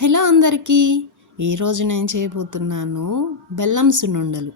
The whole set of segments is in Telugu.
హలో అందరికీ. ఈరోజు నేను చేయబోతున్నాను బెల్లం సున్నుండలు.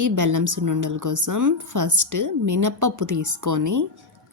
ఈ బెల్లం సున్నుండల కోసం ఫస్ట్ మినప్పప్పు తీసుకొని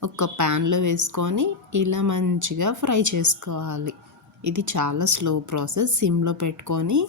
ఒక ప్యాన్లో వేసుకొని ఇలా మంచిగా ఫ్రై చేసుకోవాలి. ఇది చాలా స్లో ప్రాసెస్. సిమ్లో పెట్టుకొని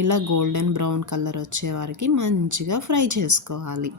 ఇలా గోల్డెన్ బ్రౌన్ కలర్ వచ్చే వరకు మంచిగా ఫ్రై చేసుకోవాలి.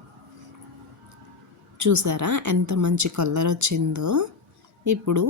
చూసారా ఎంత మంచి కలర్ వచ్చిందో. ఇప్పుడు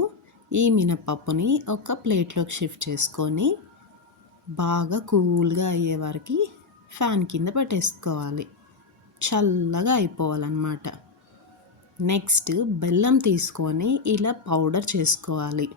ఈ మినప్పప్పుని ఒక ప్లేట్లోకి షిఫ్ట్ చేసుకొని బాగా కూల్గా అయ్యే వరకు ఫ్యాన్ కింద పెట్టేసుకోవాలి. చల్లగా అయిపోవాలన్నమాట. నెక్స్ట్ బెల్లం తీసుకొని ఇలా పౌడర్ చేసుకోవాలి.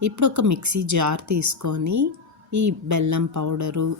ఇప్పుడు ఒక మిక్సీ జార్ తీసుకొని ఈ బెల్లం పౌడరు,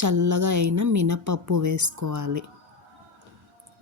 చల్లగా అయిన మినపప్పు వేసుకోవాలి.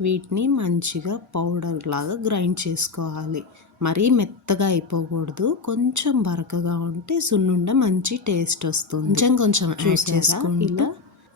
వీటిని మంచిగా పౌడర్ లాగా గ్రైండ్ చేసుకోవాలి. మరీ మెత్తగా అయిపోకూడదు, కొంచెం బరకగా ఉంటే సున్నుండ మంచి టేస్ట్ వస్తుంది. కొంచెం యాడ్ చేసుకుంటూ ఇలా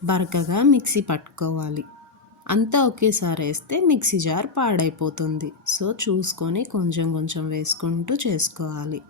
బరకగా మిక్సీ పట్టుకోవాలి. అంతా ఒకేసారి వేస్తే మిక్సీ జార్ పాడైపోతుంది. సో చూసుకొని కొంచెం కొంచెం వేసుకుంటూ చేసుకోవాలి.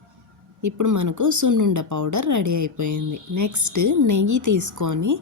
ఇప్పుడు మనకు సున్నుండ పౌడర్ రెడీ అయిపోయింది. నెక్స్ట్ నెయ్యి తీసుకొని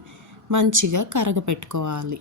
మంచిగా కరగపెట్టుకోవాలి.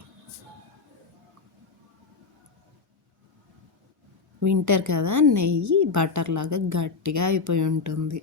వింటర్ కదా, నెయ్యి బటర్ లాగా గట్టిగా అయిపోయి ఉంటుంది.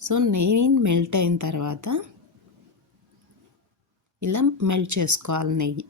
సో నెయ్యి మెల్ట్ అయిన తర్వాత ఇలా మెల్ట్ చేసుకోవాలి నెయ్యి.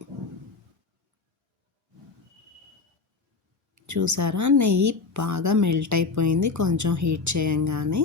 చూసారా, నెయ్యి బాగా మెల్ట్ అయిపోయింది కొంచెం హీట్ చేయంగానే.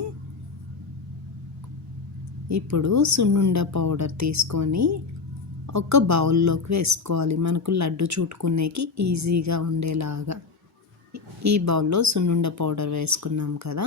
ఇప్పుడు సున్నుండ పౌడర్ తీసుకొని ఒక బౌల్లోకి వేసుకోవాలి, మనకు లడ్డు చుట్టుకునేకి ఈజీగా ఉండేలాగా. ఈ బౌల్లో సున్నుండ పౌడర్ వేసుకున్నాం కదా,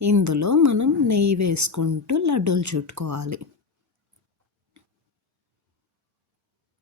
ఇందులో మనం నెయ్యి వేసుకుంటూ లడ్డూలు చుట్టుకోవాలి.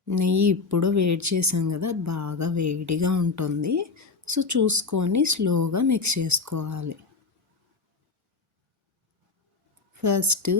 నెయ్యి ఇప్పుడు వేడి చేసాం కదా, బాగా వేడిగా ఉంటుంది. సో చూసుకొని స్లోగా మిక్స్ చేసుకోవాలి. ఫస్ట్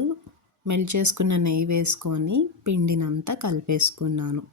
మెల్ట్ చేసుకున్న నెయ్యి వేసుకొని పిండినంతా కలిపేసుకున్నాను.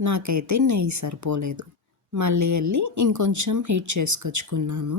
నాకైతే నెయ్యి సరిపోలేదు, మళ్ళీ వెళ్ళి ఇంకొంచెం హీట్ చేసుకొచ్చుకున్నాను.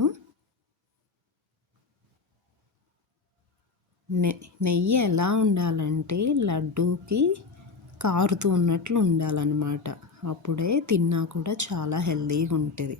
నెయ్యి ఎలా ఉండాలంటే లడ్డూకి కారుతూ ఉన్నట్లు ఉండాలన్నమాట. అప్పుడే తిన్నా కూడా చాలా హెల్తీగా ఉంటుంది.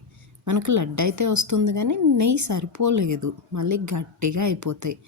మనకు లడ్డు అయితే వస్తుంది కానీ నెయ్యి సరిపోలేదు, మళ్ళీ గట్టిగా అయిపోతాయి.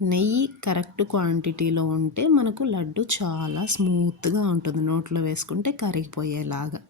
నెయ్యి కరెక్ట్ క్వాంటిటీలో ఉంటే మనకు లడ్డు చాలా స్మూత్గా ఉంటుంది, నోట్లో వేసుకుంటే కరిగిపోయేలాగా.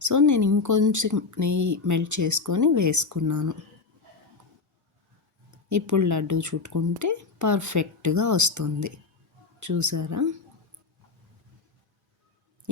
సో నేను ఇంకొంచెం నెయ్యి మెల్ట్ చేసుకొని వేసుకున్నాను. ఇప్పుడు లడ్డు చుట్టుకుంటే పర్ఫెక్ట్గా వస్తుంది. చూసారా,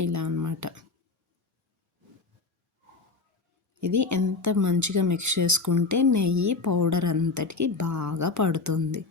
ఇలా అన్నమాట. ఇది ఎంత మంచిగా మిక్స్ చేసుకుంటే నెయ్యి పౌడర్ అంతటికి బాగా పడుతుంది.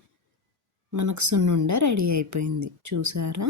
మనకు సున్నుండ రెడీ అయిపోయింది. చూసారా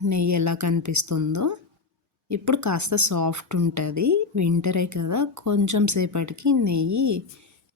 నెయ్యి ఎలా కనిపిస్తుందో. ఇప్పుడు కాస్త సాఫ్ట్ ఉంటుంది, వింటరే కదా, కొంచెం సేపటికి నెయ్యి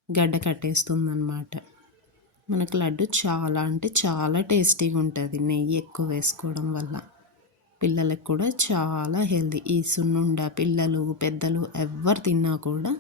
గడ్డ కట్టేస్తుంది అన్నమాట. మనకు లడ్డు చాలా అంటే చాలా టేస్టీగా ఉంటుంది నెయ్యి ఎక్కువ వేసుకోవడం వల్ల. పిల్లలకు కూడా చాలా హెల్తీ. ఈ సున్నుండ పిల్లలు పెద్దలు ఎవరు తిన్నా కూడా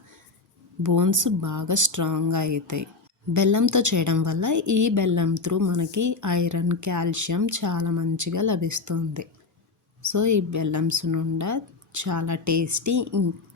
బోన్స్ బాగా స్ట్రాంగ్గా అవుతాయి. బెల్లంతో చేయడం వల్ల ఈ బెల్లం త్రూ మనకి ఐరన్, కాల్షియం చాలా మంచిగా లభిస్తుంది. సో ఈ బెల్లం సున్నుండ చాలా టేస్టీ,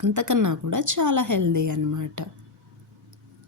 అంతకన్నా కూడా చాలా హెల్తీ అన్నమాట.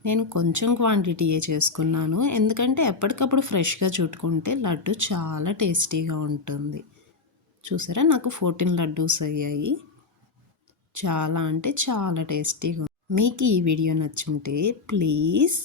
నేను కొంచెం క్వాంటిటీయే చేసుకున్నాను, ఎందుకంటే ఎప్పటికప్పుడు ఫ్రెష్గా చుట్టుకుంటే లడ్డు చాలా టేస్టీగా ఉంటుంది. చూసారా, నాకు 14 లడ్డూస్ అయ్యాయి. చాలా అంటే చాలా టేస్టీగా. మీకు ఈ వీడియో నచ్చుంటే please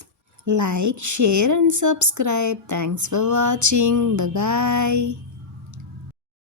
like, share and subscribe. Thanks for watching. Bye.